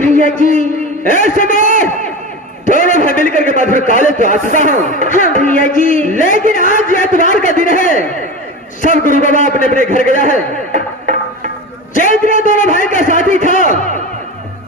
भैया जी ऐसे में दोनों भाई मिलकर के मधुर कॉलेज तो आ चुका हूँ। हाँ भैया जी, लेकिन आज एतवार का दिन है, सब गुरु बाबा अपने अपने घर गया है। जैतना दोनों भाई का साथी था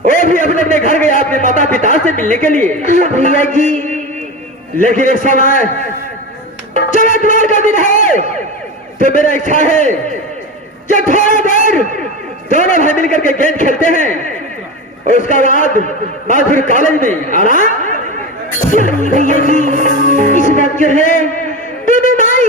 वो भी अपने अपने घर गया अपने माता पिता से मिलने के लिए। हाँ भैया जी, लेकिन इस समय जब एतवार का दिन है तो मेरा इच्छा है कि थोड़ा देर दोनों भाई मिलकर के गेंद खेलते हैं और उसका बाद माधुर कॉलेज में आराम। भैया जी इस वक्त जो है दोनों भाई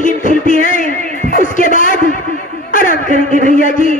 गेंद खेलती हैं, उसके बाद आराम करेंगे भैया जी।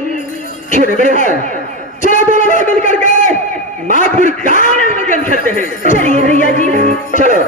क्यों नहीं है, चलो दोनों भाई मिलकर के माधुर कॉलेज में गेंद खेलते हैं। चलिए भैया जी, चलो।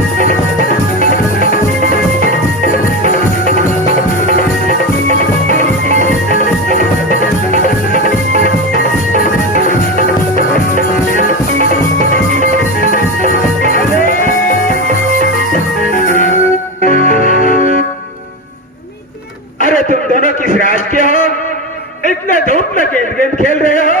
इतने धूप में गेंद खेल रहे हो?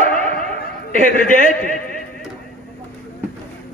इंद्रजीत,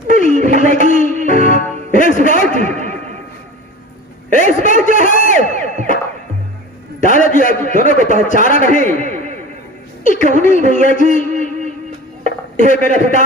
बोलिए भैया जी। इस वक्त जो है दादाजी अब दोनों को पहचाना नहीं। ये कौन है भैया जी? ये मेरा पिता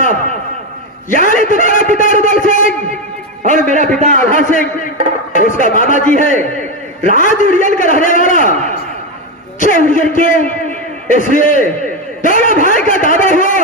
यानी तुम्हारा पिता रुदल सिंह और मेरा पिता आल्हा सिंह उसका मामा जी है, राज उड़ियल का रहने वाला। क्या उड़ियल के? इसलिए दोनों भाई का दादा हुआ,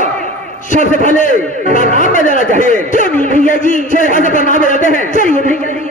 सबसे पहले प्रणाम बजाना चाहिए। क्यों नहीं भैया जी, चलिए यहाँ से प्रणाम बजाते हैं। चलिए भैया जी।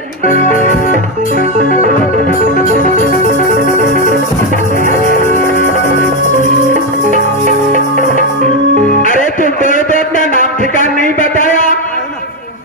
अरे तुम दोनों तो अपना नाम ठिकाना नहीं बताया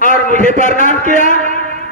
और मुझे प्रणाम किया।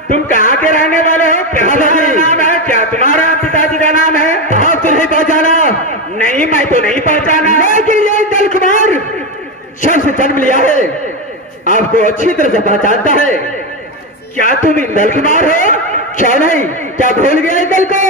तुम कहाँ के रहने वाले हो? क्या तुम्हारा नाम है? क्या तुम्हारा पिताजी का नाम है? आप तो नहीं पहचाना? नहीं, मैं तो नहीं पहचाना। लेकिन ये दल कुमार शब्द से जन्म लिया है, आपको अच्छी तरह से पहचानता है। क्या तुम इंदल कुमार हो? क्या नहीं, क्या भूल गया इंदल को?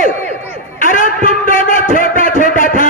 अरे तुम दोनों छोटा छोटा था,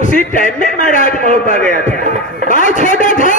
उसी टाइम में मैं राजमहल पर गया था। मैं छोटा था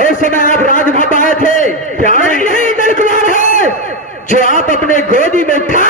उस समय आप राजमहल आए थे। क्या नहीं इंदल कुमार है जो आप अपने गोदी में था?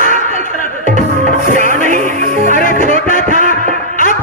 क्या नहीं? अरे छोटा था, अब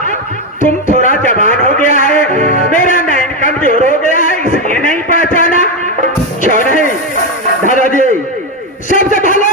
तुम थोड़ा जवान हो गया है, मेरा नैन कमजोर हो गया है, इसलिए नहीं पहचाना। क्या नहीं? दादाजी सबसे पहले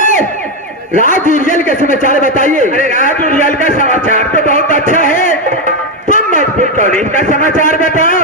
राज उड़ियल का समाचार बताइए। अरे राज उड़ियल का समाचार तो बहुत अच्छा है, तुम माधुर कॉलेज का समाचार बताओ।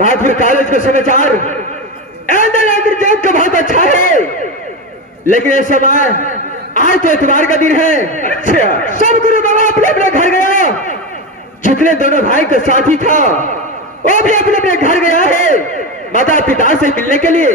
माधुर कॉलेज का समाचार इंद्रजीत का बहुत अच्छा है, लेकिन इस समय आज तो इतवार का दिन है। अच्छा, सब गुरु बाबा अपने अपने घर गया। जितने दोनों भाई का साथी था वो भी अपने अपने घर गया है माता पिता से मिलने के लिए।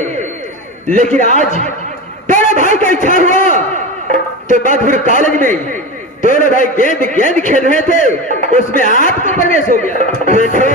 लेकिन आज दोनों भाई का इच्छा हुआ तो माधुर कॉलेज में दोनों भाई गेंद खेल रहे थे, उसमें आपको प्रवेश हो गया। देखो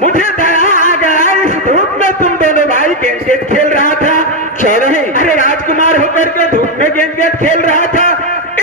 मुझे दया आ गया, इस धूप में तुम दोनों भाई गेंद खेल रहा था। क्या नहीं? अरे राजकुमार होकर के धूप में गेंद खेल रहा था,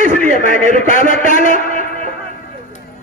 इसलिए मैंने रुकावट डाला।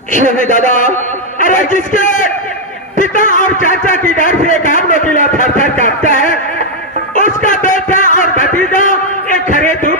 क्यों नहीं दादा? अरे जिसके पिता और चाचा की डर से एक आम नोकीला थर थर कांपता है, उसका बेटा और भतीजा एक खरे धूप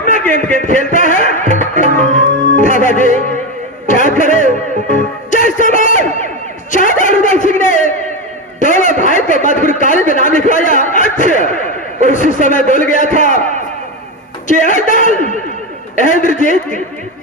इंद्रजीत,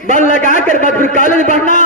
मन लगाकर मधुर कॉलेज पढ़ना।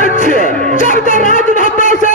अच्छा, जब तक राजभक्तों से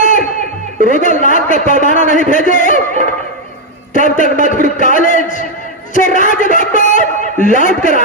रुदलनाथ का पैमाना नहीं भेजे तब तक मधुर कॉलेज से राजभक्तों लौट कर आ।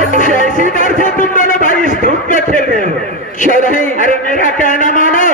अच्छा, इसी तरह से तुम दोनों भाई इस धूप में खेल रहे हो? क्यों नहीं? अरे मेरा कहना मानो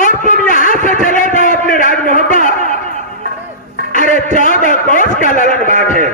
और तुम यहाँ से चले जाओ अपने राजमहल पर। अरे 14 कोस का ललन बाग है,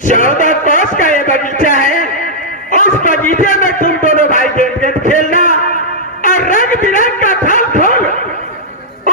14 कोस का ये बगीचा है। उस बगीचे में तुम दोनों भाई गेंद गेंद खेलना और रंग बिरंग का फल फूल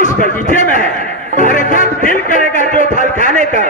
उस बगीचे में है। अरे जब दिल करेगा जो फल खाने का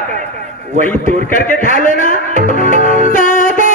वही तोड़ करके खा लेना। दादा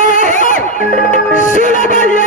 सुनो भैया,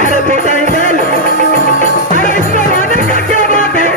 अरे बेटा इंदल, अरे इसमें रोने का क्या बात है?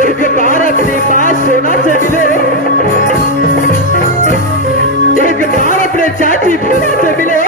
एक बार अपने पास सोना से मिले, एक बार अपने चाची फूला से मिले,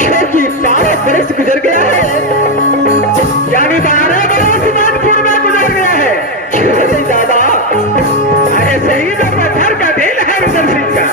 क्योंकि 12 बरस गुजर गया है, यानी 12 बरस नागपुर में गुजर गया है। क्यों नहीं दादा? अरे सही तो पत्थर का दिल है उधर सिंह का।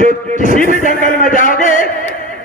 जो किसी भी जंगल में जाओगे,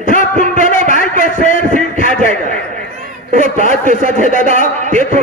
जो तुम दोनों भाई को शेर सिंह खा जाएगा। वो बात तो सच है दादा। देखो,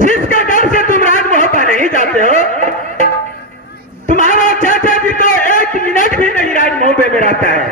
जिसके डर से तुम राजमहल नहीं जाते हो, तुम्हारा चाचा जी तो 1 मिनट भी नहीं राजमहल में रहता है।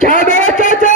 क्या मेरा चाचा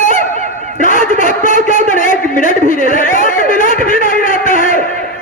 राजभक्तों के अंदर 1 मिनट भी नहीं रहता? 1 मिनट भी नहीं रहता है।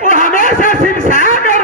वो हमेशा सिमसाग और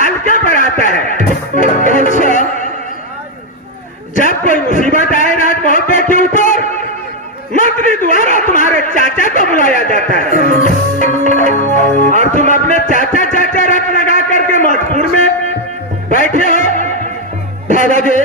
हल्के पर आता है। अच्छा, जब कोई मुसीबत आए राजमहल के ऊपर, मंत्री द्वारा तुम्हारे चाचा को बुलाया जाता है और तुम अपने चाचा चाचा रट लगा करके मधुपुर में बैठे हो। दादाजी,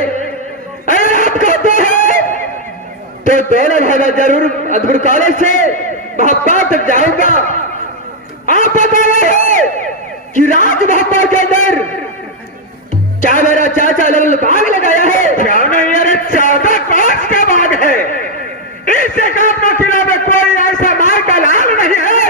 अरे आप कहते हैं तो दोनों भागा जरूर मधुपुर कॉलेज से महापा तक जाऊंगा। आप बता रहे हैं कि राज महापा के अंदर क्या मेरा चाचा लल बाग लगाया है? क्या नहीं, अरे 14 कोस का बाग है। इससे काटना किला में कोई ऐसा मार का लाल नहीं है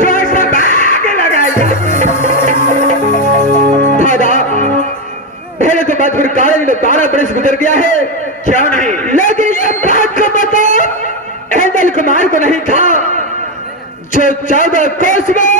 जो ऐसा बाग लगाएगा। दादा, पहले तो मधुर काल में 12 बरस गुजर गया है, क्या नहीं, लेकिन ये बात को पता एंडल कुमार को नहीं था जो 14 कोस में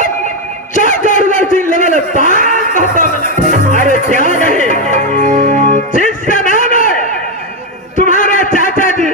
14 सिंह लेवल बाग। अरे क्या नहीं, जिस समय में तुम्हारा चाचा जी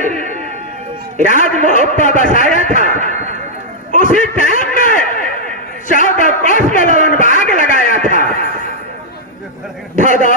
राज मोहब्बा बसाया था, उसी टाइम में 14 कोस में लवन बाग लगाया था। दादा,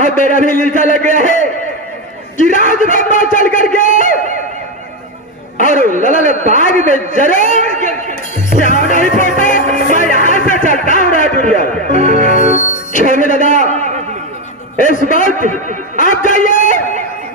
अब मेरा भी लीचा लग गया है कि राज मोहब्बा चल करके और ललन बाग में जरूर क्या नहीं पड़ता। मैं यहां से चलता हूं राजुरिया। क्षमा दादा, इस वक्त आप जाइए,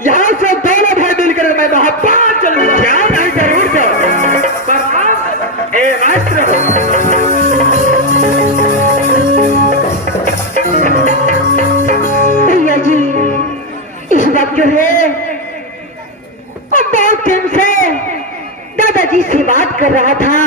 यहां से दोनों भाई मिलकर मैं वहां पास चलूंगा। क्या नहीं, जरूर जाओ। ए मास्टर, भैया जी, इस वक्त जो है अब बहुत दिन से दादाजी से बात कर रहा था।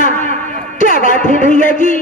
क्या बात है भैया जी?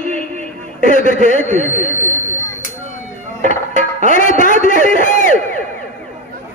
अरे बात यही है,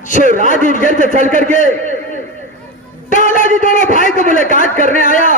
शिवराज इंजन से चल करके दादाजी दोनों भाई को मुलाकात करने आया।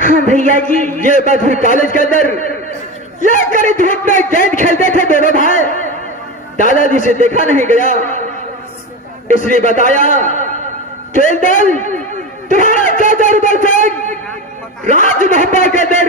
हाँ भैया जी, ये मधुर कॉलेज के अंदर ये कड़ी धूप में गेंद खेलते थे दोनों भाई। दादाजी से देखा नहीं गया, इसलिए बताया केंदल, तुम्हारा चाचा रुदल सिंह राज मोहब्बा के अंदर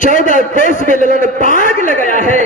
14 कोस में ललन बाग लगाया है।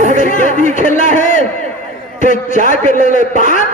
अगर गेंद ही खेलना है तो जाकर ललन बाग।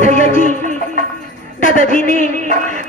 भैया जी, दादाजी ने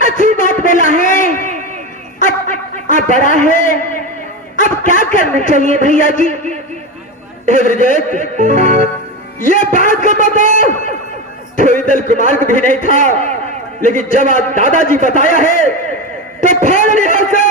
अच्छी बात बोला है। अब बड़ा है, अब क्या करना चाहिए भैया जी? ये बात का पता थोड़ीदल कुमार को भी नहीं था, लेकिन जब आज दादाजी बताया है तो फौरन यहां से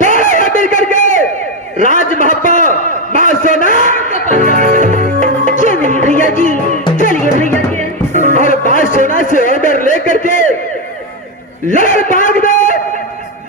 दोनों मिल करके राज मोहब्बा मां सोना चलिए भैया जी, चलिए भैया जी। और मां सोना से ऑर्डर लेकर के लड़ बाग में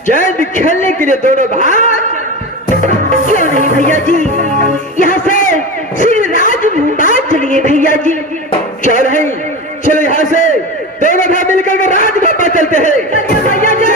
गेंद खेलने के लिए दोनों भाई। क्यों नहीं भैया जी, यहाँ से श्री राज बाग चलिए भैया जी। क्या नहीं, चलो यहाँ से दोनों भाई मिलकर के राज मोहब्बा चलते हैं। भैया जी,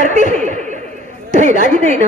करती है तो ये राज नहीं ना।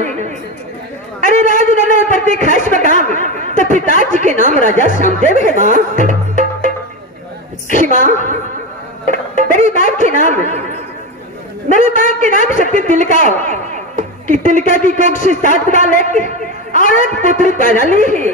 अरे राज न प्रति खास मकाम तो पिताजी के नाम राजा श्यामदेव है माँ। माँ मेरी माँ के नाम, मेरी माँ के नाम सत्य तिलका कि तिलका की कोख से 7 बालक और एक पुत्र पैदा ली है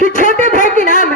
कि छोटे भाई के नाम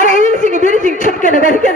अरे वीर सिंह छुटके नगर के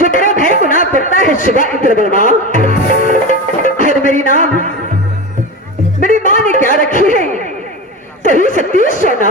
जो बड़े भाई को नाम पड़ता है शिवा इंद्र वर्मा। और मेरी नाम मेरी माँ ने क्या रखी है तो ही सतीश सोना।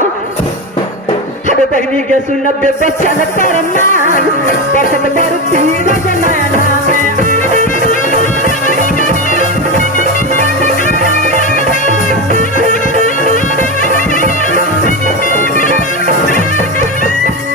हमें बहनी के सुन 90 बच्चा लगता रमान पसंद करती रजनाया नाम है।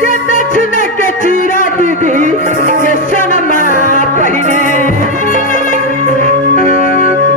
ये दक्षिण के चीरा दीदी ये सनमा पहने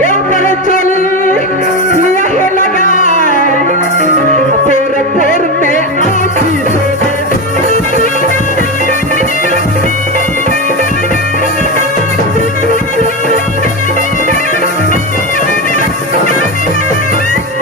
ये ऊपर चोली लिया है लगाए पोर पोर में आँखी से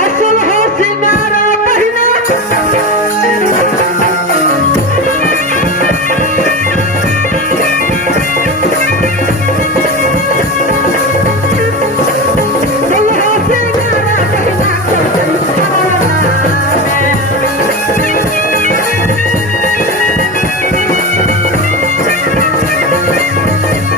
असल हो सिंगारा पहना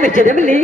में जन्म ली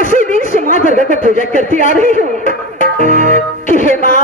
उसी दिन से मां दुर्गा को पूजा करती आ रही हूँ कि हे मां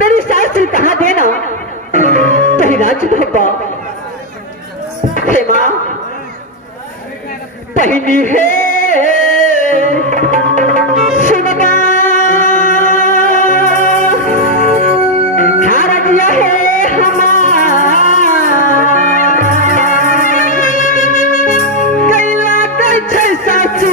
मेरी सास कहाँ देना तो ही राज भब्बा। हे मां पहनी है